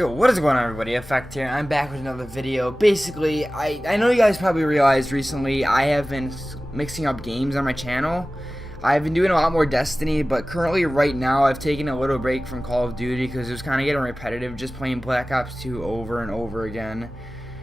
Yo, what is going on, everybody? Effect here. I'm back with another video. Basically, I know you guys probably realized recently I have been mixing up games on my channel. I've been doing a lot more Destiny, but currently right now I've taken a little break from Call of Duty because it was kind of getting repetitive just playing Black Ops 2 over and over again.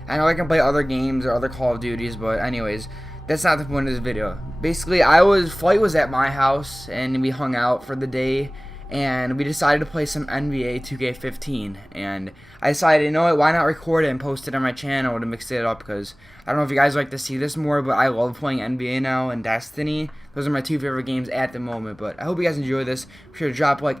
I know I can play other games or other Call of Duties, but anyways, that's not the point of this video. Basically, Flight was at my house and we hung out for the day. And we decided to play some NBA 2K15, and I decided, you know what, why not record it and post it on my channel to mix it up, because I don't know if you guys like to see this more, but I love playing NBA now and Destiny. Those are my two favorite games at the moment, but I hope you guys enjoy this. Be sure to drop a like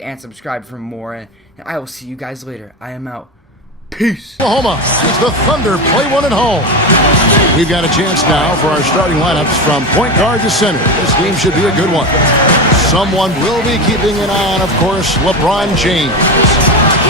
and subscribe for more, and I will see you guys later. I am out. Peace. Oklahoma sees the Thunder play one at home. We've got a chance now for our starting lineups from point guard to center. This game should be a good one. Someone will be keeping an eye on, of course, LeBron James.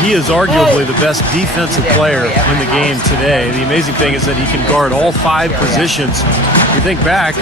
He is arguably the best defensive player in the game today. The amazing thing is that he can guard all 5 positions. If you think back,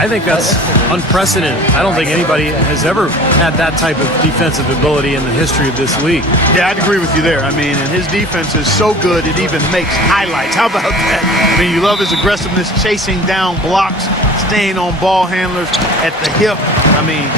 I think that's unprecedented. I don't think anybody has ever had that type of defensive ability in the history of this league. Yeah, I'd agree with you there. I mean, and his defense is so good it even makes highlights. How about that? I mean, you love his aggressiveness, chasing down blocks, staying on ball handlers at the hip. I mean...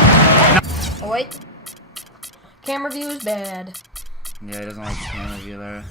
Oh, wait. Camera view is bad. Yeah, he doesn't like the camera view there.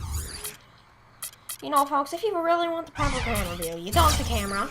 You know, folks, if you really want the proper camera view, you go to the camera,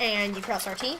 and you press RT,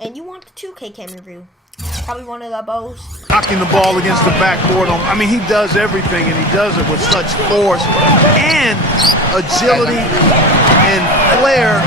and you want the 2K camera view. Probably one of the bows. Knocking the ball against the backboard. I mean, he does everything, and he does it with such force and agility and flair,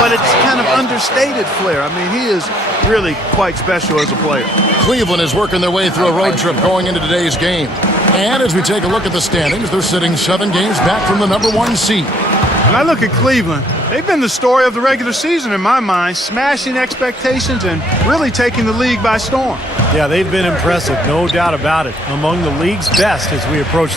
but it's kind of understated flair. I mean, he is really quite special as a player. Cleveland is working their way through a road trip going into today's game. And as we take a look at the standings, they're sitting 7 games back from the #1 seed. When I look at Cleveland, they've been the story of the regular season in my mind, smashing expectations and really taking the league by storm. Yeah, they've been impressive, no doubt about it. Among the league's best as we approach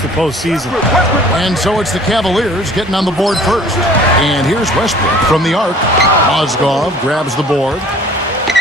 the postseason. And so it's the Cavaliers getting on the board first. And here's Westbrook from the arc. Mozgov grabs the board.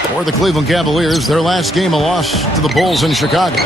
For the Cleveland Cavaliers, their last game a loss to the Bulls in Chicago.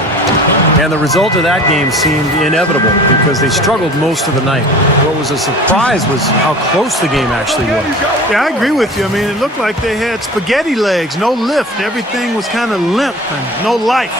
And the result of that game seemed inevitable because they struggled most of the night. What was a surprise was how close the game actually was. Yeah, I agree with you. I mean, it looked like they had spaghetti legs, no lift. Everything was kind of limp and no life.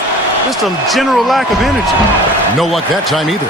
Just a general lack of energy. No luck that time either.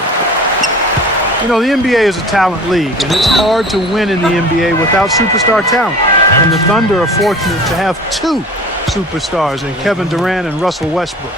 You know, the NBA is a talent league, and it's hard to win in the NBA without superstar talent. And the Thunder are fortunate to have 2 superstars in Kevin Durant and Russell Westbrook.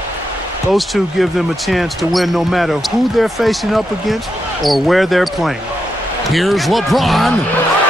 Those 2 give them a chance to win no matter who they're facing up against or where they're playing. Here's LeBron.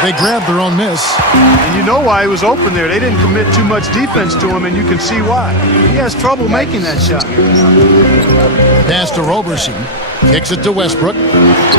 They grabbed their own miss. And you know why he was open there. They didn't commit too much defense to him, and you can see why. He has trouble making that shot. Pass to Roberson. Kicks it to Westbrook.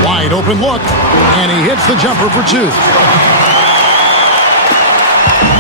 Wide open look. And he hits the jumper for 2.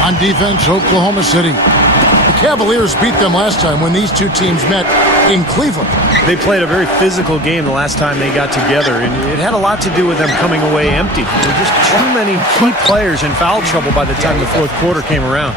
On defense, Oklahoma City. The Cavaliers beat them last time when these 2 teams met in Cleveland. They played a very physical game the last time they got together, and it had a lot to do with them coming away empty. There were just too many key players in foul trouble by the time the 4th quarter came around.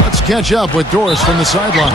Let's catch up with Doris from the sideline.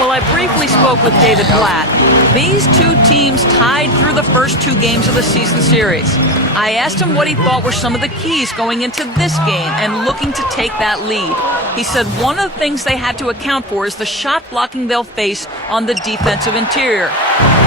Well, I briefly spoke with David Blatt. These 2 teams tied through the first 2 games of the season series. I asked him what he thought were some of the keys going into this game and looking to take that lead. He said one of the things they had to account for is the shot blocking they'll face on the defensive interior.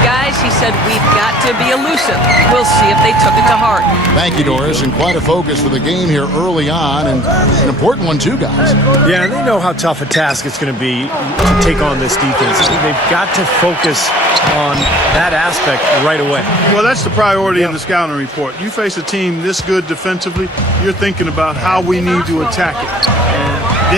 Guys, he said, we've got to be elusive. We'll see if they took it to heart. Thank you, Doris, and quite a focus for the game here early on, and an important one too, guys. Yeah, and they know how tough a task it's going to be to take on this defense. They've got to focus on that aspect right away. Well, that's the priority in the scouting report. You face a team this good defensively, you're thinking about how we need to attack it. And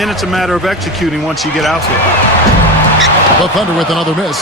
then it's a matter of executing once you get out there. The Thunder with another miss.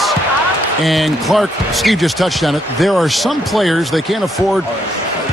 And Clark, Steve just touched on it. There are some players they can't afford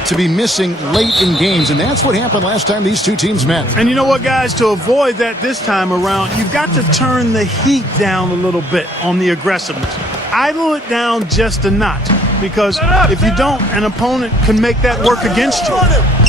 to be missing late in games, and that's what happened last time these 2 teams met. And you know what, guys? To avoid that this time around, you've got to turn the heat down a little bit on the aggressiveness. Idle it down just a notch, because if you don't, an opponent can make that work against you.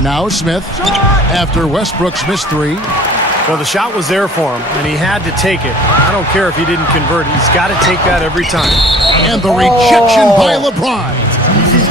Now Smith, after Westbrook's missed 3. Well, the shot was there for him, and he had to take it. I don't care if he didn't convert. He's got to take that every time. And the rejection by LeBron.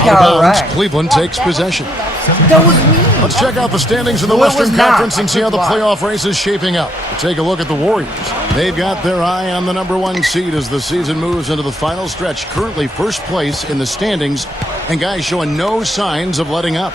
just Out of got bounds, wrecked. Cleveland takes possession. That was me. Let's check out the standings in the No, it was Western not. Conference and see how the I clicked playoff race is shaping up. Take a look at the Warriors. They've got their eye on the #1 seed as the season moves into the final stretch. Currently first place in the standings, and guys showing no signs of letting up.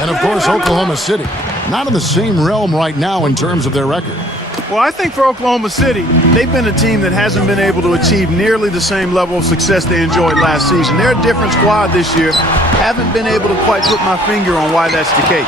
And of course, Oklahoma City, not in the same realm right now in terms of their record. Well, I think for Oklahoma City, they've been a team that hasn't been able to achieve nearly the same level of success they enjoyed last season. They're a different squad this year. Haven't been able to quite put my finger on why that's the case.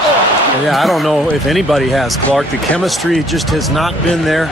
Yeah, I don't know if anybody has, Clark. The chemistry just has not been there.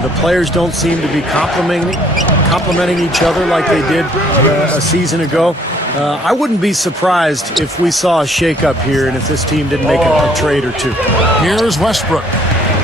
The players don't seem to be complimenting each other like they did a season ago. I wouldn't be surprised if we saw a shakeup here and if this team didn't make a trade or two. Here's Westbrook.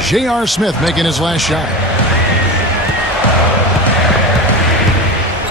J.R. Smith making his last shot.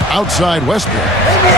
Outside Westbrook.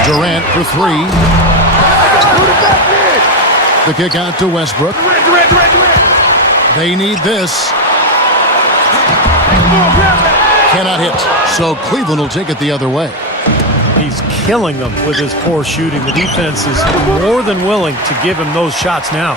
Durant for three. The kick out to Westbrook. They need this. Cannot hit. So Cleveland will take it the other way. He's killing them with his poor shooting. The defense is more than willing to give him those shots now.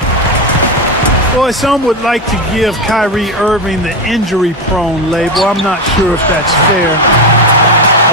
Boy, some would like to give Kyrie Irving the injury-prone label. I'm not sure if that's fair.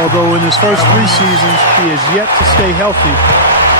Although in his first 3 seasons, he has yet to stay healthy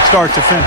start to finish.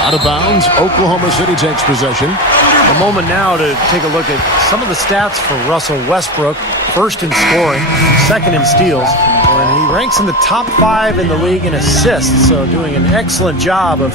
Out of bounds, Oklahoma City takes possession. A moment now to take a look at some of the stats for Russell Westbrook. First in scoring, second in steals, and he ranks in the top 5 in the league in assists, so doing an excellent job of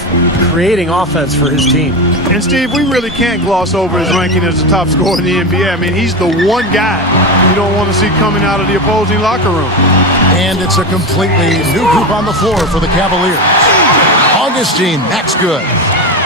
creating offense for his team. And Steve, we really can't gloss over his ranking as the top scorer in the NBA. I mean, he's the one guy you don't want to see coming out of the opposing locker room. And it's a completely new group on the floor for the Cavaliers. Augustine, that's good.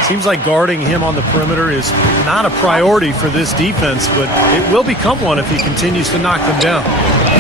Seems like guarding him on the perimeter is not a priority for this defense, but it will become one if he continues to knock them down.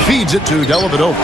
Feeds it to Dellavedova.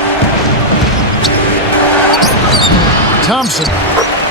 Thompson,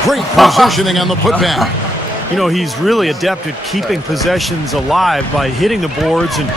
great positioning on the putback. You know, he's really adept at keeping possessions alive by hitting the boards and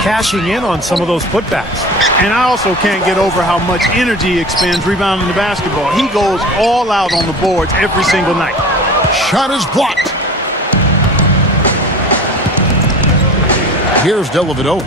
cashing in on some of those putbacks. And I also can't get over how much energy he expends rebounding the basketball. He goes all out on the boards every single night. Shot is blocked. Here's Dellavedova.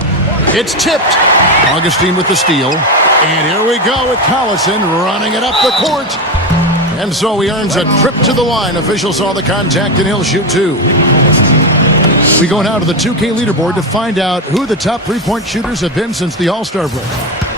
It's tipped. Augustine with the steal. And here we go with Collison running it up the court. And so he earns a trip to the line. Official saw the contact and he'll shoot 2. We go now to the 2K leaderboard to find out who the top 3-point shooters have been since the All-Star break.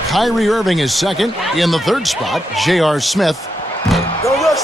Kyrie Irving is second. In the 3rd spot, J.R. Smith.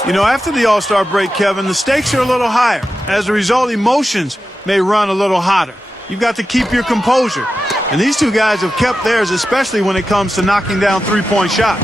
You know, after the All-Star break, Kevin, the stakes are a little higher. As a result, emotions may run a little hotter. You've got to keep your composure. And these two guys have kept theirs, especially when it comes to knocking down 3-point shots.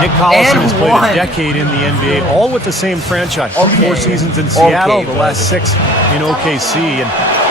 Nick Collison has played won. a decade in the NBA, all with the same franchise. 4 seasons in Seattle, the last 6 in OKC. And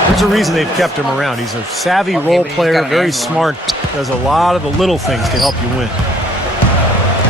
there's a reason they've kept him around. He's a savvy role but he's player, got an very and smart, does a lot of the little things to help you win.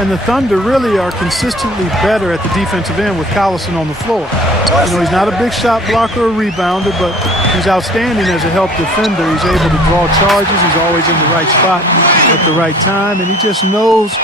And the Thunder really are consistently better at the defensive end with Collison on the floor. You know, he's not a big shot blocker or rebounder, but he's outstanding as a help defender. He's able to draw charges. He's always in the right spot at the right time, and he just knows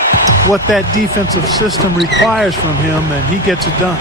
what that defensive system requires from him, and he gets it done.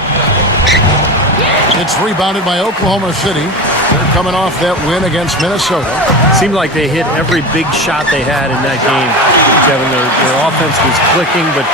It's rebounded by Oklahoma City. They're coming off that win against Minnesota. Seemed like they hit every big shot they had in that game, Kevin. Their offense was clicking, but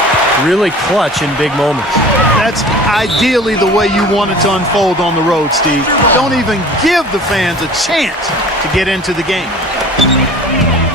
really clutch in big moments. That's ideally the way you want it to unfold on the road, Steve. Don't even give the fans a chance to get into the game.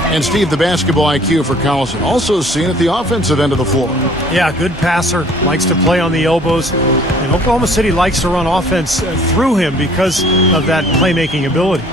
And Steve, the basketball IQ for Collison also seen at the offensive end of the floor. Yeah, good passer, likes to play on the elbows, and Oklahoma City likes to run offense through him because of that playmaking ability.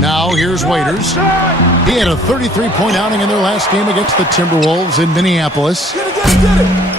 Now here's Waiters. He had a 33-point outing in their last game against the Timberwolves in Minneapolis.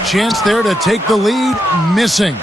Chance there to take the lead, missing.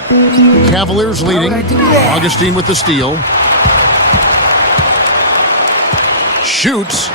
Cavaliers leading. Augustine with the steal. Shoots.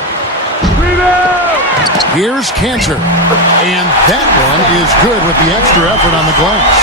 Here's Cantor. And that one is good with the extra effort on the glass.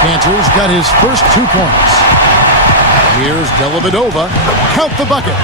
Cantor's got his first 2 points. Here's Dellavedova. Count the bucket.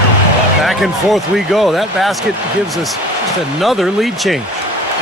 Back and forth we go. That basket gives us just another lead change.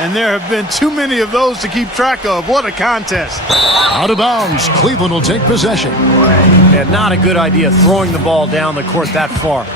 And there have been too many of those to keep track of. What a contest. Out of bounds. Cleveland will take possession. Yeah, not a good idea throwing the ball down the court that far.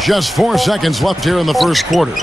Just 4 seconds left here in the first quarter.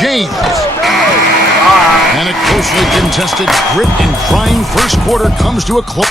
James. And a closely contested, grit and trying first quarter comes to a close.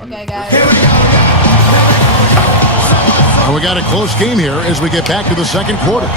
Okay, guys. And we got a close game here as we get back to the second quarter.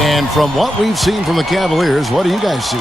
And from what we've seen from the Cavaliers, what do you guys see?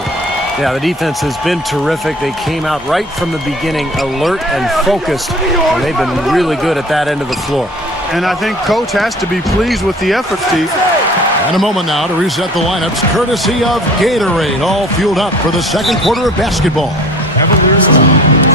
Yeah, the defense has been terrific. They came out right from the beginning, alert and focused, and they've been really good at that end of the floor. And I think Coach has to be pleased with the effort, Steve. And a moment now to reset the lineups, courtesy of Gatorade, all fueled up for the second quarter of basketball.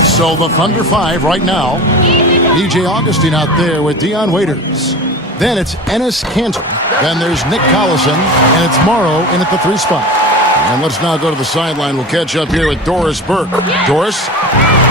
So the Thunder 5 right now. DJ Augustine out there with Dion Waiters. Then it's Enes Kanter. Then there's Nick Collison, and it's Morrow in at the 3 spot. And let's now go to the sideline. We'll catch up here with Doris Burke. Doris?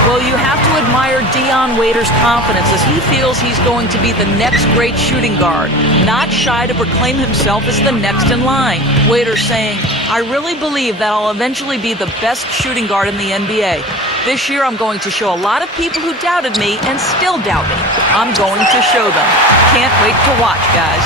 Well, you have to admire Dion Waiters' confidence as he feels he's going to be the next great shooting guard, not shy to proclaim himself as the next in line. Waiters saying, "I really believe that I'll eventually be the best shooting guard in the NBA. This year I'm going to show a lot of people who doubted me and still doubt me. I'm going to show them. Can't wait to watch, guys."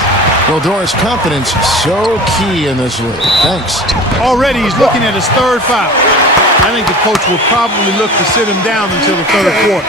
Well, Doris, confidence so key in this league. Thanks. Already he's looking at his 3rd foul. I think the coach will probably look to sit him down until the 3rd quarter.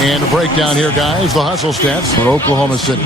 And a breakdown here, guys. The hustle stats for Oklahoma City.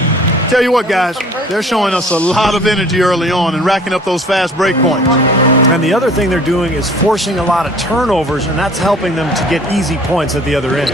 Tell you what, guys, they're showing us a lot of energy early on and racking up those fast break points. And the other thing they're doing is forcing a lot of turnovers, and that's helping them to get easy points at the other end.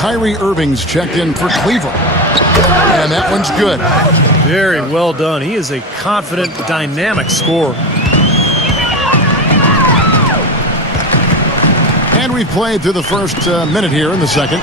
Kyrie Irving's checked in for Cleveland. And that one's good. Very well done. He is a confident, dynamic scorer. And we've played through the first minute here in the second.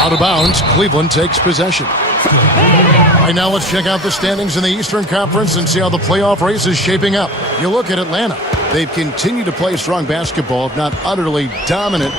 Out of bounds, Cleveland takes possession. Right now, let's check out the standings in the Eastern Conference and see how the playoff race is shaping up. You look at Atlanta. They've continued to play strong basketball, if not utterly dominant,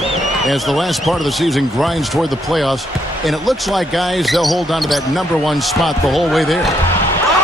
as the last part of the season grinds toward the playoffs. And it looks like, guys, they'll hold on to that #1 spot the whole way there.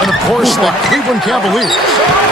And, of course, the Cleveland Cavaliers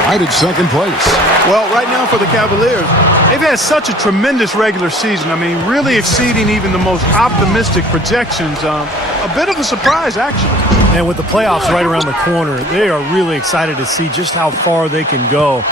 right at second place. Well, right now for the Cavaliers, they've had such a tremendous regular season. I mean, really exceeding even the most optimistic projections. A bit of a surprise, actually. And with the playoffs right around the corner, they are really excited to see just how far they can go.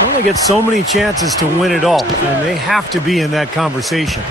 They only get so many chances to win it all, and they have to be in that conversation.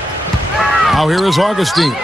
Now here is Augustine.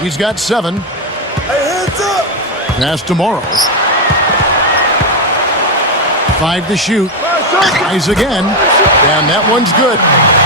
He's got 7. Pass to Morrow. 5 to shoot. Guys again. And that one's good.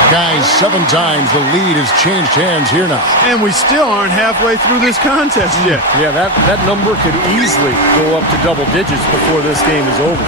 Guys, 7 times the lead has changed hands here now. And we still aren't halfway through this contest yet. Yeah, that number could easily go up to double digits before this game is over.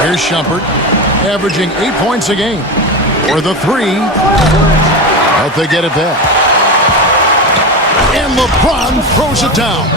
Here's Shumpert, averaging 8 points a game. For the 3. But they get it back. And LeBron throws it down.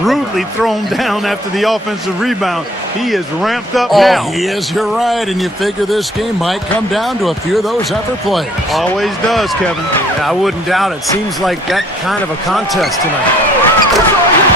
Rudely thrown down after the offensive rebound. He is ramped up now. He is, you're right, and you figure this game might come down to a few of those effort plays. Always does, Kevin. I wouldn't doubt it. Seems like that kind of a contest tonight.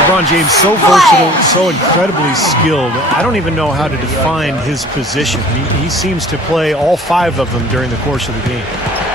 LeBron James, so versatile, so incredibly skilled. I don't even know how to define his position. He seems to play all 5 of them during the course of the game.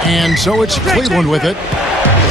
And so it's Cleveland with it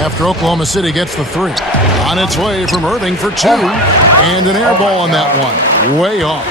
after Oklahoma City gets the 3. On its way from Irving for 2. And an air ball on that one. Way off.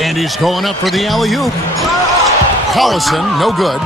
And he's going up for the alley-oop. Collison, no good.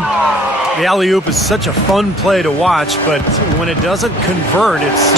The alley-oop is such a fun play to watch, but when it doesn't convert, it's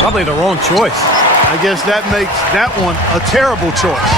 probably the wrong choice. I guess that makes that one a terrible choice.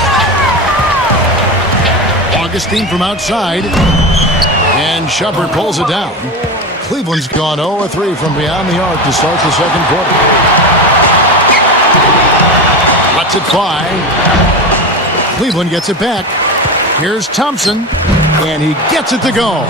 Augustine from outside. And Shumpert pulls it down. Cleveland's gone 0-3 from beyond the arc to start the second quarter. Lets it fly. Cleveland gets it back. Here's Thompson, and he gets it to go.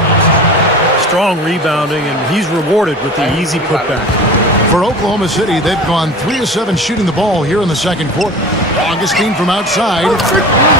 Strong rebounding, and he's rewarded with the easy putback. For Oklahoma City, they've gone 3 of 7 shooting the ball here in the second quarter. Augustine from outside.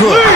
Good.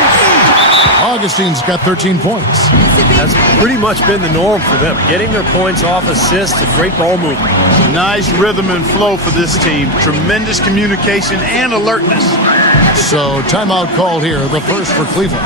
Augustine's got 13 points. That's pretty much been the norm for them. Getting their points off assists, great ball movement. Nice rhythm and flow for this team. Tremendous communication and alertness. So timeout called here, the first for Cleveland.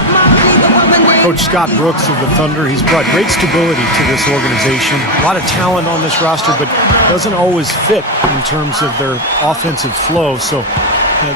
Coach Scott Brooks of the Thunder, he's brought great stability to this organization. A lot of talent on this roster, but doesn't always fit in terms of their offensive flow. So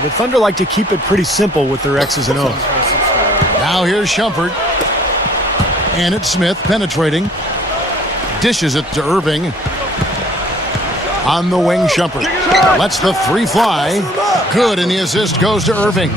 the Thunder like to keep it pretty simple with their X's and O's. Now here's Shumpert. And it's Smith penetrating. Dishes it to Irving. On the wing, Shumpert lets the three fly. Good, and the assist goes to Irving.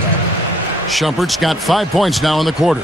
Shumpert's got 5 points now in the quarter.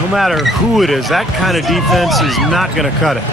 No matter who it is, that kind of defense is not going to cut it.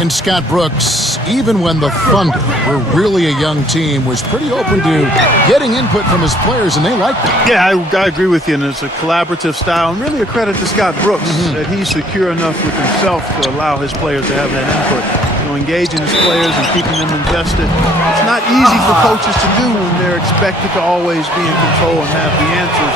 And Scott Brooks, even when the Thunder were really a young team, was pretty open to getting input from his players, and they liked it. Yeah, I agree with you, and it's a collaborative style, and really a credit to Scott Brooks that he's secure enough with himself to allow his players to have that input. Engaging his players and keeping them invested. It's not easy for coaches to do when they're expected to always be in control and have the answers.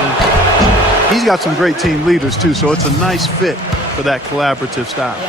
And he's got some great team leaders too, so it's a nice fit for that collaborative style.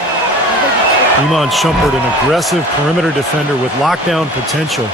Iman Shumpert, an aggressive perimeter defender with lockdown potential.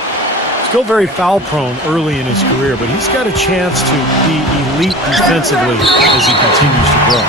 Still very foul prone early in his career, but he's got a chance to be elite defensively as he continues to grow.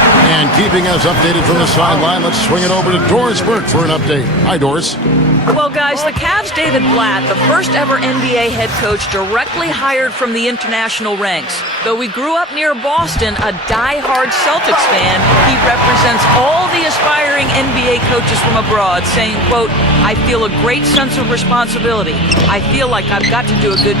And keeping us updated from the sideline, let's swing it over to Doris Burke for an update. Hi, Doris. Well, guys, the Cavs' David Blatt, the first ever NBA head coach directly hired from the international ranks. Though he grew up near Boston, a die-hard Celtics fan, he represents all the aspiring NBA coaches from abroad, saying, quote, "I feel a great sense of responsibility. I feel like I've got to do a good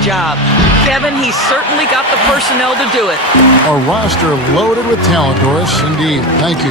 job." Kevin, he's certainly got the personnel to do it. A roster loaded with talent, Doris. Indeed. Thank you.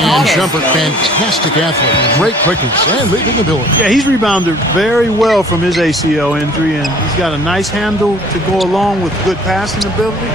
And Shumpert, fantastic athlete. Great quickness and leaping ability. Yeah, he's rebounded very well from his ACL injury, and he's got a nice handle to go along with good passing ability.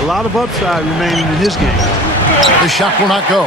A lot of upside remaining in his game. The shot will not go.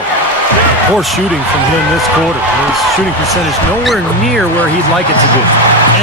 Poor shooting from him this quarter. His shooting percentage nowhere near where he'd like it to be.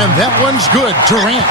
And that one's good. Durant.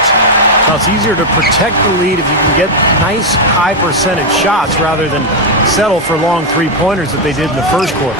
Now, it's easier to protect the lead if you can get nice, high percentage shots rather than settle for long three-pointers that they did in the first quarter.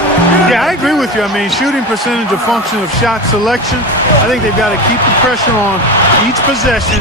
Yeah, I agree with you. I mean, shooting percentage a function of shot selection. I think they've got to keep the pressure on each possession,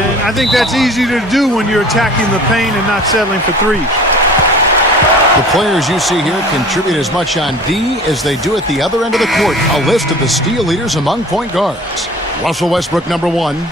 and I think that's easy to do when you're attacking the paint and not settling for threes. The players you see here contribute as much on D as they do at the other end of the court. A list of the steal leaders among point guards. Russell Westbrook, number one.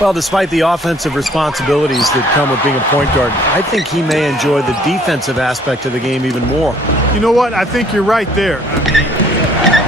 Well, despite the offensive responsibilities that come with being a point guard, I think he may enjoy the defensive aspect of the game even more. You know what? I think you're right there.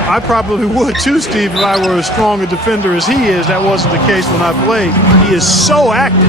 I probably would too, Steve, if I were as strong a defender as he is. That wasn't the case when I played. He is so active.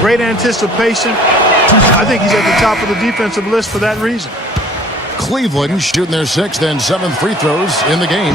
Great anticipation. I think he's at the top of the defensive list for that reason. Cleveland shooting their 6th and 7th free throws in the game.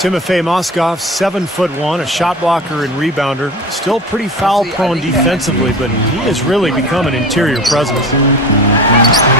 Timofey Mozgov, 7'1", a shot blocker and rebounder. Still pretty foul-prone defensively, but he has really become an interior presence.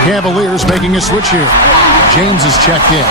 Cavaliers making a switch here. James is checked in.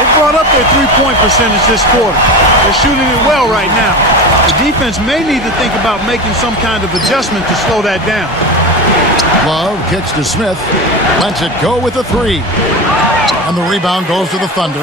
They brought up their three-point percentage this quarter. They're shooting it well right now. The defense may need to think about making some kind of adjustment to slow that down. Love kicks to Smith. Lets it go with a three. And the rebound goes to the Thunder.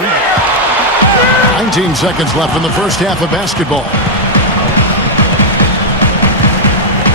19 seconds left in the first half of basketball.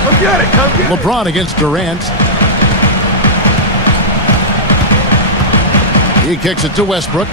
Come get it, come get it. LeBron against Durant. He kicks it to Westbrook.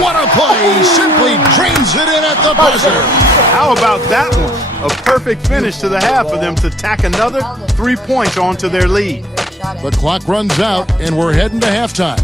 What a play! Simply drains it in at the buzzer. How about that one? A perfect finish to the half for them to tack another 3 points onto their lead. The clock runs out, and we're heading to halftime.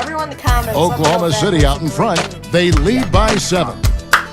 Everyone in the comments. Oklahoma City out in front. They lead by 7.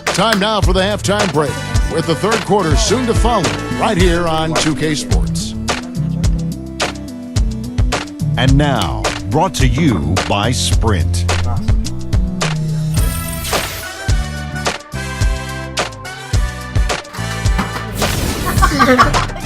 Time now for the halftime break, with the third quarter soon to follow, right here on 2K Sports. And now, brought to you by Sprint.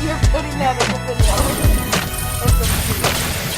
You're putting that in the video.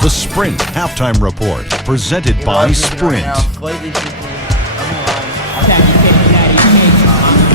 The Sprint Halftime Report, presented by Sprint.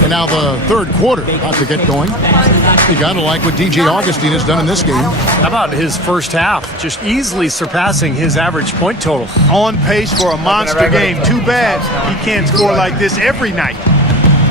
And now the third quarter about to get going. You got to like what DJ Augustine has done in this game. How about his first half? Just easily surpassing his average point total. On pace for a monster game. Too bad he can't score like this every night.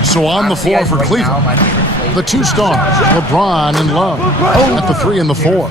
So on the floor for Cleveland, the two stars, LeBron and Love, at the 3 and the 4.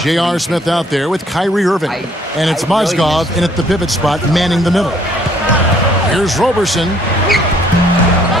J.R. Smith out there with Kyrie Irving. And it's Mozgov in at the pivot spot, manning the middle. Here's Roberson.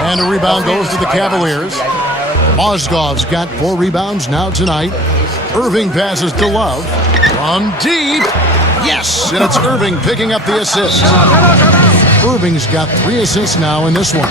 And a rebound goes to the Cavaliers. Mozgov's got 4 rebounds now tonight. Irving passes to Love. From deep. Yes, and it's Irving picking up the assist. Irving's got 3 assists now in this one.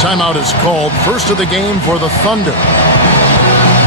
Timeout is called. First of the game for the Thunder.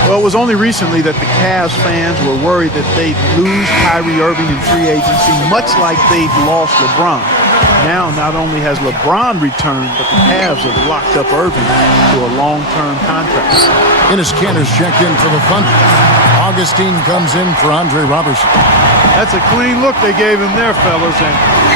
Well, it was only recently that the Cavs fans were worried that they'd lose Kyrie Irving in free agency, much like they'd lost LeBron. Now, not only has LeBron returned, but the Cavs have locked up Irving to a long-term contract. Enes Kanter's checked in for the Thunder. Augustine comes in for Andre Robertson. That's a clean look they gave him there, fellas, and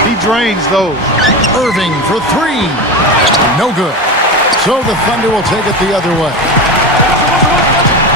he drains those. Irving for 3. No good. So the Thunder will take it the other way.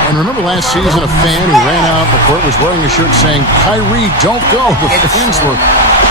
And remember last season, a fan who ran out the court was wearing a shirt saying, "Kyrie, don't go." The fans were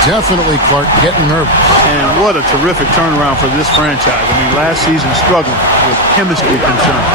definitely, Clark, getting nervous. And what a terrific turnaround for this franchise. I mean, last season struggling with chemistry concerns.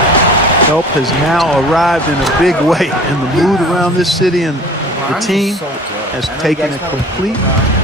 Help has now arrived in a big way, and the mood around this city and the team has taken a complete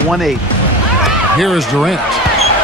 180. Here is Durant,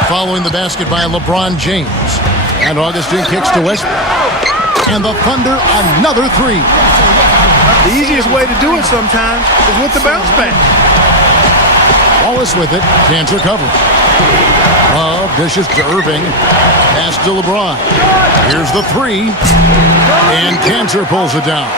following the basket by LeBron James. And Augustine kicks to Westbrook. And the Thunder, another 3. The easiest way to do it sometimes is with the bounce pass. Wallace with it. Kanter covering. Love dishes to Irving. Pass to LeBron. Here's the 3. And Kanter pulls it down.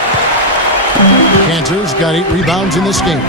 Kanter's got 8 rebounds in this game.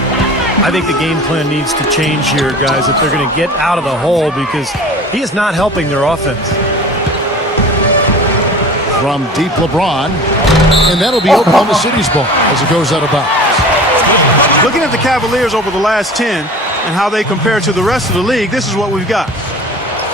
I think the game plan needs to change here, guys, if they're going to get out of the hole, because he is not helping their offense. From deep LeBron, and that'll be Oklahoma City's ball as it goes out of bounds. Looking at the Cavaliers over the last 10 and how they compare to the rest of the league, this is what we've got.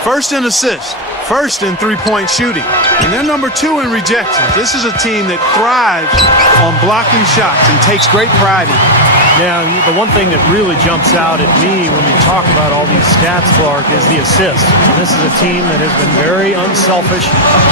First in assists, first in three-point shooting, and they're number 2 in rejections. This is a team that thrives on blocking shots and takes great pride in it. Now, the one thing that really jumps out at me when you talk about all these stats, Clark, is the assists. And this is a team that has been very unselfish.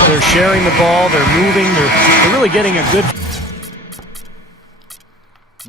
They're sharing the ball. They're moving. They're really getting a good...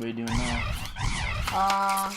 What are you doing now?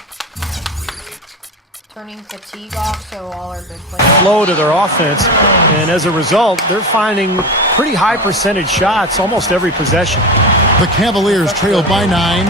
Turning fatigue off so all our good players flow to their offense. And as a result, they're finding pretty high percentage shots almost every possession. The Cavaliers trail by 9.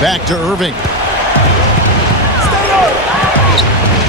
Back to Irving.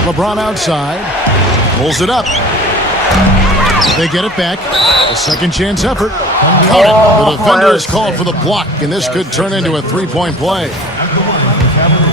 LeBron outside. Pulls it up. They get it back. A second chance effort. Count it. The defender is called for the block, and this could turn into a 3-point play.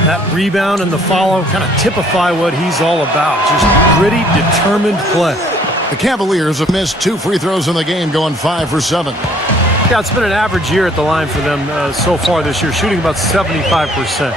That rebound and the follow kind of typify what he's all about. Just gritty, determined play. The Cavaliers have missed 2 free throws in the game, going 5 for 7. Yeah, it's been an average year at the line for them so far this year, shooting about 75%.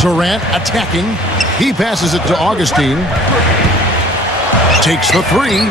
Durant attacking. He passes it to Augustine. Takes the 3.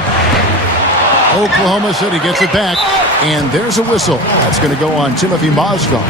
Oklahoma City gets it back, and there's a whistle. That's going to go on Timothy Mozgov.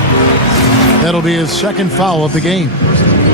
That'll be his second foul of the game.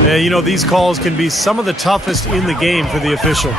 Yeah, you know, these calls can be some of the toughest in the game for the officials.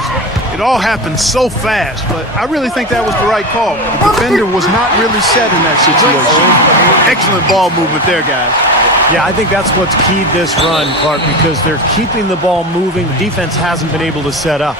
It all happened so fast, but I really think that was the right call. The defender was not really set in that situation. Excellent ball movement there, guys. Yeah, I think that's what's keyed this run, Clark, because they're keeping the ball moving. The defense hasn't been able to set up.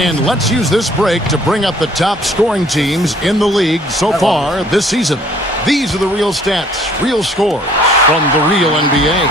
And let's use this break to bring up the top scoring teams in the league so far this season. These are the real stats, real scores from the real NBA.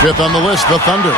5th on the list, the Thunder.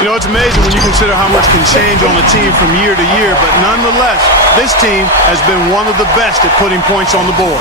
You know, it's amazing when you consider how much can change on a team from year to year, but nonetheless, this team has been one of the best at putting points on the board.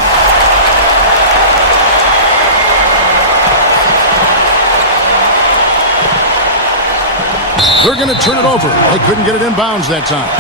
They're going to turn it over. They couldn't get it inbounds that time.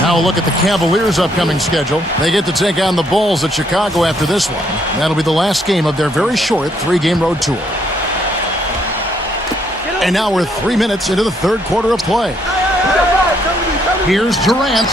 Now a look at the Cavaliers' upcoming schedule. They get to take on the Bulls at Chicago after this one. That'll be the last game of their very short 3-game road tour. And now we're 3 minutes into the third quarter of play. Here's Durant.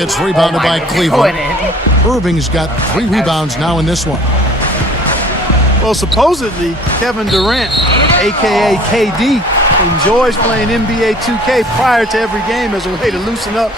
It's rebounded by Cleveland. Irving's got 3 rebounds now in this one. Well, supposedly, Kevin Durant, a.k.a. KD, enjoys playing NBA 2K prior to every game as a way to loosen up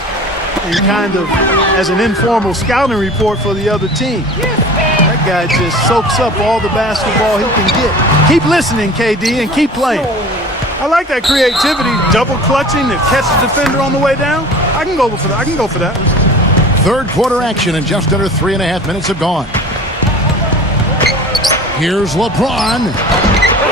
and kind of as an informal scouting report for the other team. That guy just soaks up all the basketball he can get. Keep listening, KD, and keep playing. I like that creativity, double clutching to catch the defender on the way down. I can go for that. Third quarter action, and just under 3.5 minutes have gone. Here's LeBron,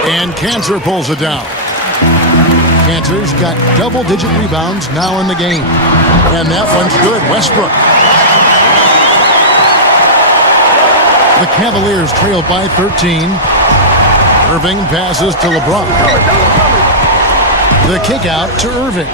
and Cantor pulls it down. Cantor's got double-digit rebounds now in the game, and that one's good. Westbrook. The Cavaliers trail by 13. Irving passes to LeBron. The kick out to Irving.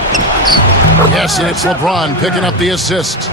Yes, and it's LeBron picking up the assist.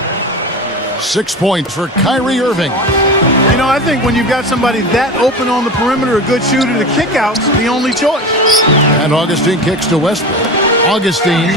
6 points for Kyrie Irving. You know, I think when you've got somebody that open on the perimeter, a good shooter, the kick-out's the only choice. And Augustine kicks to Westbrook. Augustine.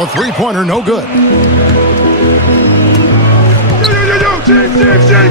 A three-pointer, no good.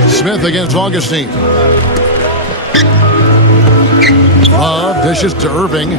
Smith against Augustine. Love dishes to Irving.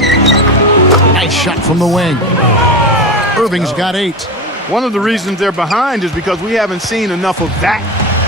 Nice shot from the wing. Irving's got 8. One of the reasons they're behind is because we haven't seen enough of that.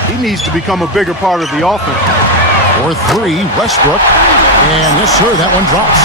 He needs to become a bigger part of the offense. For 3, Westbrook. And yes, sir, that one drops.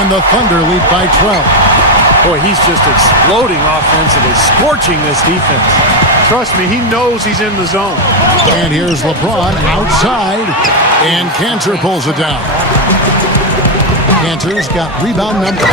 And the Thunder lead by 12. Boy, he's just exploding offensively, scorching this defense. Trust me, he knows he's in the zone. And here's LeBron outside. And Cantor pulls it down. Cantor's got rebound number.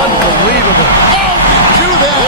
Unbelievable. Do that.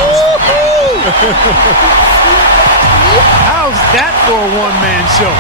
How's that for a one-man show?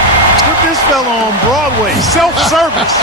Put this fella on Broadway, self-service.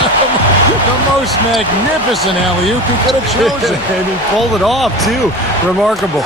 The most magnificent alley-oop he could have chosen. And he pulled it off, too. Remarkable.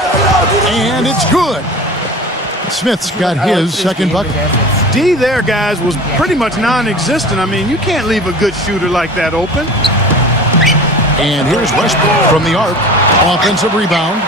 And it's good. Smith's got his second bucket. D there, guys, was pretty much non-existent. I mean, you can't leave a good shooter like that open. And here's Westbrook from the arc. Offensive rebound.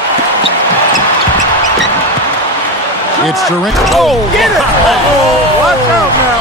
It's Durant. Oh, get it! Oh, watch out now.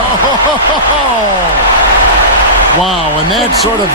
Wow, and that sort of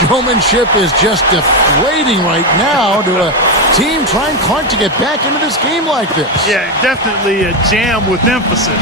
showmanship is just deflating right now to a team trying hard to get back into this game like this. Yeah, definitely a jam with emphasis.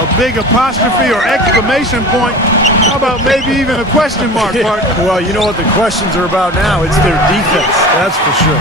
A big apostrophe or exclamation point. How about maybe even a question mark, partner? Well, you know what the questions are about now? It's their defense, that's for sure.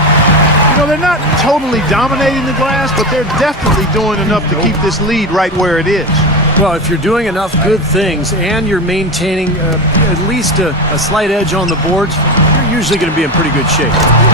You know, they're not totally dominating the glass, but they're definitely doing enough to keep this lead right where it is. Well, if you're doing enough good things and you're maintaining at least a slight edge on the boards, you're usually going to be in pretty good shape.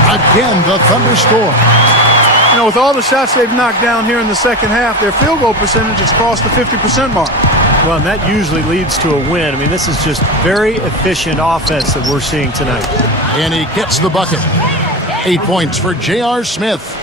Again, the Thunder score. You know, with all the shots they've knocked down here in the second half, their field goal percentage has crossed the 50% mark. Well, and that usually leads to a win. I mean, this is just very efficient offense that we're seeing tonight. And he gets the bucket. 8 points for J.R. Smith.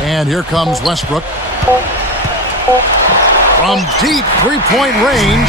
And here comes Westbrook. From deep three-point range,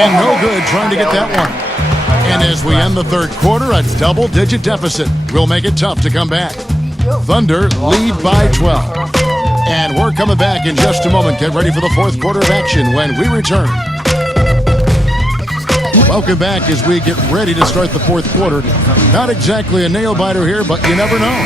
and no good trying to get that one. And as we end the third quarter, a double-digit deficit will make it tough to come back. Thunder lead by 12. And we're coming back in just a moment. Get ready for the fourth quarter of action when we return. Welcome back as we get ready to start the fourth quarter. Not exactly a nail-biter here, but you never know.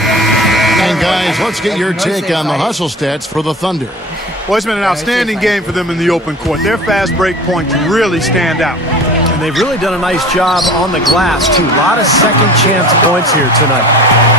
And guys, let's get your take on the hustle stats for the Thunder. Well, it's been an outstanding game for them in the open court. Their fast break points really stand out. And they've really done a nice job on the glass, too. A lot of second chance points here tonight.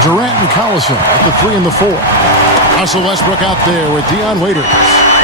Durant and Collison at the 3 and the 4. Russell Westbrook out there with Dion Waiters.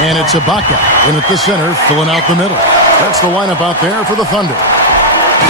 And it's Ibaka in at the center, filling out the middle. That's the lineup out there for the Thunder.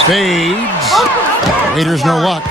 Fades. Waiters no luck.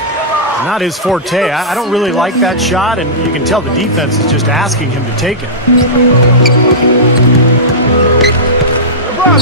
Not his forte. I don't really like that shot, and you can tell the defense is just asking him to take it.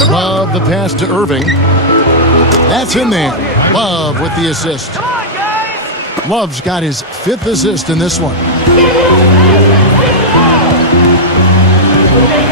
Love the pass to Irving. That's in there. Love with the assist. Love's got his 5th assist in this one.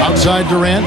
Outside Durant.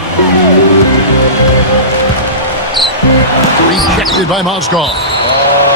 Rejected by Moskov.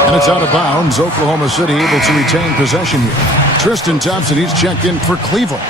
And it's out of bounds. Oklahoma City able to retain possession here. Tristan Thompson, he's checked in for Cleveland.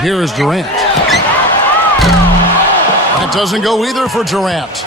Here is Durant. That doesn't go either for Durant.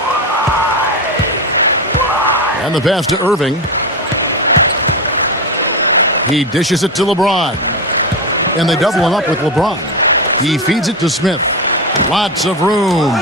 And the pass to Irving. He dishes it to LeBron. And they double him up with LeBron. He feeds it to Smith. Lots of room.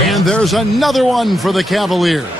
And there's another one for the Cavaliers.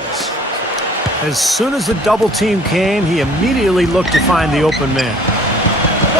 As soon as the double team came, he immediately looked to find the open man.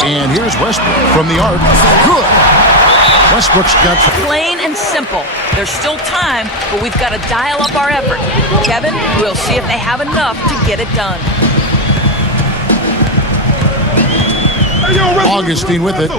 And here's Westbrook from the arc. Good. Westbrook's got... Plain and simple. There's still time, but we've got to dial up our effort. Kevin, we'll see if they have enough to get it done. Augustine with it.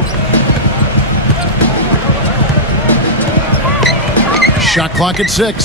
Shot clock at 6.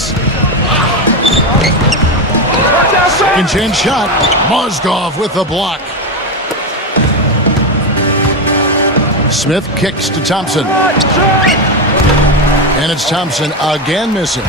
Second chance shot. Mozgov with the block. Smith kicks to Thompson. And it's Thompson again missing.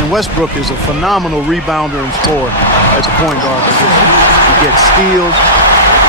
And Westbrook is a phenomenal rebounder and scorer at the point guard position. He gets steals.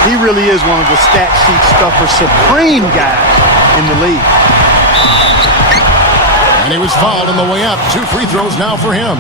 He really is one of the stat sheet stuffer supreme guys in the league. And he was fouled on the way up. 2 free throws now for him.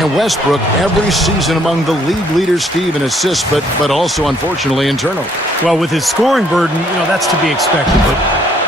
And Westbrook every season among the league leaders, Steve, in assists, but also, unfortunately, in turnovers. Well, with his scoring burden, that's to be expected, but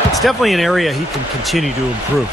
it's definitely an area he can continue to improve.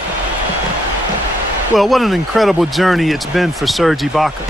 Well, what an incredible journey it's been for Serge Ibaka.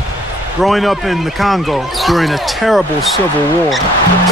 Growing up in the Congo during a terrible civil war,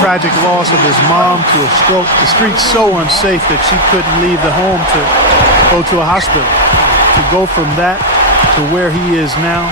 tragic loss of his mom to a stroke, the streets so unsafe that she couldn't leave the home to go to a hospital. To go from that to where he is now,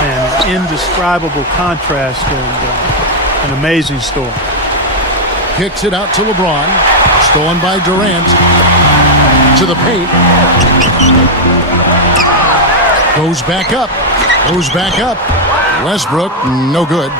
an indescribable contrast and an amazing story. Kicks it out to LeBron. Stolen by Durant. To the paint. Goes back up. Goes back up. Westbrook, no good.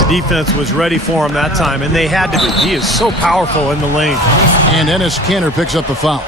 The defense was ready for him that time, and they had to be. He is so powerful in the lane. And Enes Kanter picks up the foul.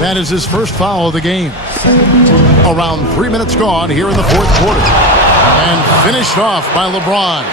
That is his first foul of the game. Around 3 minutes gone here in the fourth quarter. And finished off by LeBron.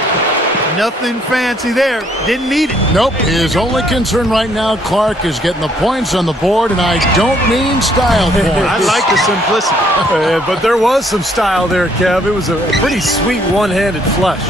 Nothing fancy there. Didn't need it. Nope. His only concern right now, Clark, is getting the points on the board, and I don't mean style points. I like the simplicity. But there was some style there, Kev. It was a pretty sweet one-handed flush.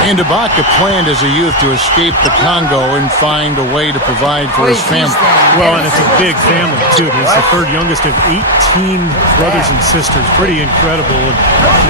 And Ibaka planned as a youth to escape the Congo and find a way to provide for his family. Well, and it's a big family, too. He's the third youngest of 18 brothers and sisters. Pretty incredible. And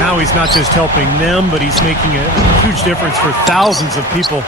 now he's not just helping them, but he's making a huge difference for thousands of people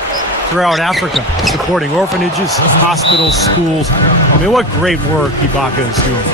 throughout Africa, supporting orphanages, hospitals, schools. I mean, what great work Ibaka is doing.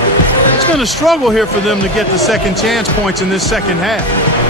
It's been a struggle here for them to get the second chance points in this second half.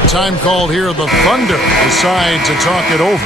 Time called here. The Thunder decide to talk it over.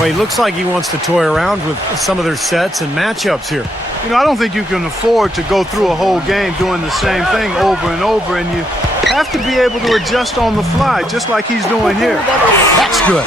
Well, he looks like he wants to toy around with some of their sets and matchups here. I don't think you can afford to go through a whole game doing the same thing over and over, and you have to be able to adjust on the fly, just like he's doing here. That's good.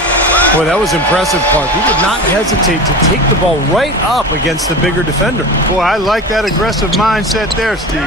Boy, that was impressive, Clark. He did not hesitate to take the ball right up against the bigger defender. Boy, I like that aggressive mindset there, Steve.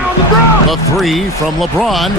The 3 from LeBron.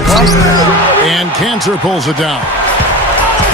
And Kanter pulls it down.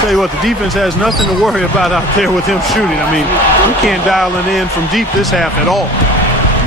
Tell you what, the defense has nothing to worry about out there with him shooting. I mean, we can't dial it in from deep this half at all.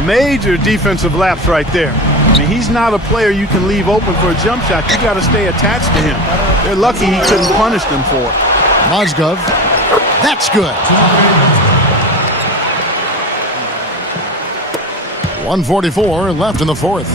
Major defensive lapse right there. I mean, he's not a player you can leave open for a jump shot. You got to stay attached to him. They're lucky he couldn't punish them for it. Mozgov. That's good. 1:44 left in the fourth.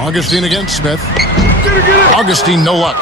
Augustine against Smith. Augustine, no luck.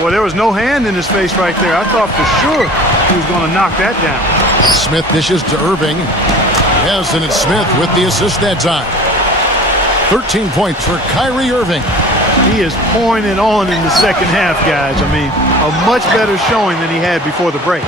Boy, there was no hand in his face right there. I thought for sure he was going to knock that down. Smith dishes to Irving. Yes, and it's Smith with the assist that time. 13 points for Kyrie Irving. He is pouring it on in the second half, guys. I mean, a much better showing than he had before the break.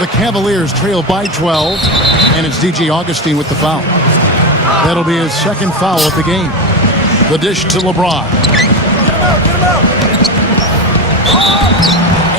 The Cavaliers trail by 12, and it's DJ Augustine with the foul. That'll be his second foul of the game. The dish to LeBron.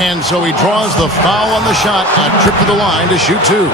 And so he draws the foul on the shot, a trip to the line to shoot 2.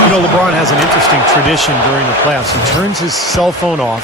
You know, LeBron has an interesting tradition during the playoffs. He turns his cell phone off,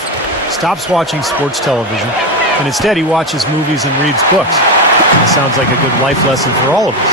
stops watching sports television, and instead he watches movies and reads books. It sounds like a good life lesson for all of us.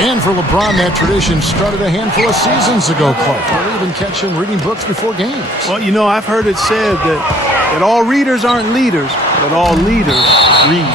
And for LeBron, that tradition started a handful of seasons ago, Clark. We'll even catch him reading books before games. Well, you know, I've heard it said that all readers aren't leaders, but all leaders read.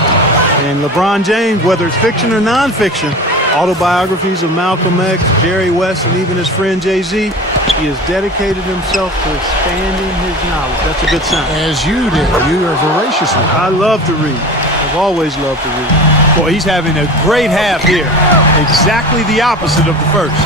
And LeBron James, whether it's fiction or nonfiction, autobiographies of Malcolm X, Jerry West, and even his friend Jay-Z, he has dedicated himself to expanding his knowledge. That's a good sign. As you did. You are voracious reader. I love to read. I've always loved to read. Boy, he's having a great half here. Exactly the opposite of the first.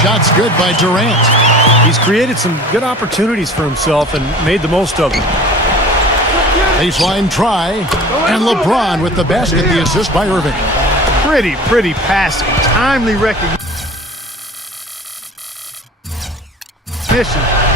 Shots good by Durant. He's created some good opportunities for himself and made the most of them. Baseline try. And LeBron with the basket, the assist by Irving. Pretty passing. Timely recognition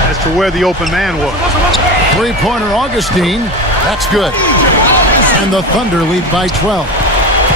as to where the open man was. Three-pointer Augustine. That's good. And the Thunder lead by 12.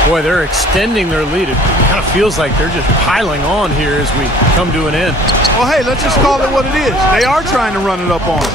Boy, they're extending their lead. It kind of feels like they're just piling on here as we come to an end. Well, hey, let's just call it what it is. They are trying to run it up on him.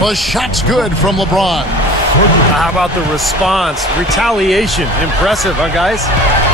The shot's good from LeBron. How about the response? Retaliation. Impressive, huh, guys?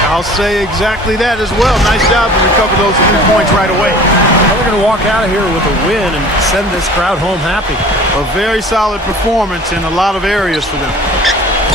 I'll say exactly that as well. Nice job to recover those 3 points right away. Well, they're going to walk out of here with a win and send this crowd home happy. A very solid performance in a lot of areas for them.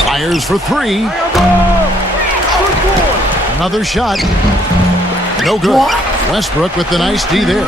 Fires for three. Another shot. No good. Westbrook with the nice D there.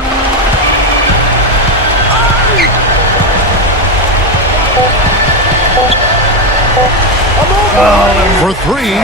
For three.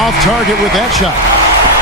Off target with that shot.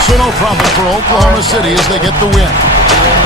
So no problem for Oklahoma City as they get the win.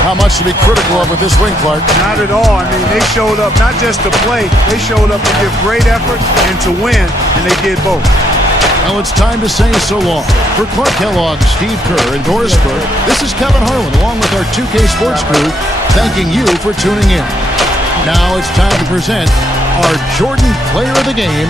How much to be critical of with this win, Clark? Not at all. I mean, they showed up not just to play. They showed up to give great effort and to win, and they did both. Well, it's time to say so long. For Clark Kellogg, Steve Kerr, and Doris Burke, this is Kevin Harlan along with our 2K Sports crew thanking you for tuning in. Now it's time to present our Jordan Player of the Game,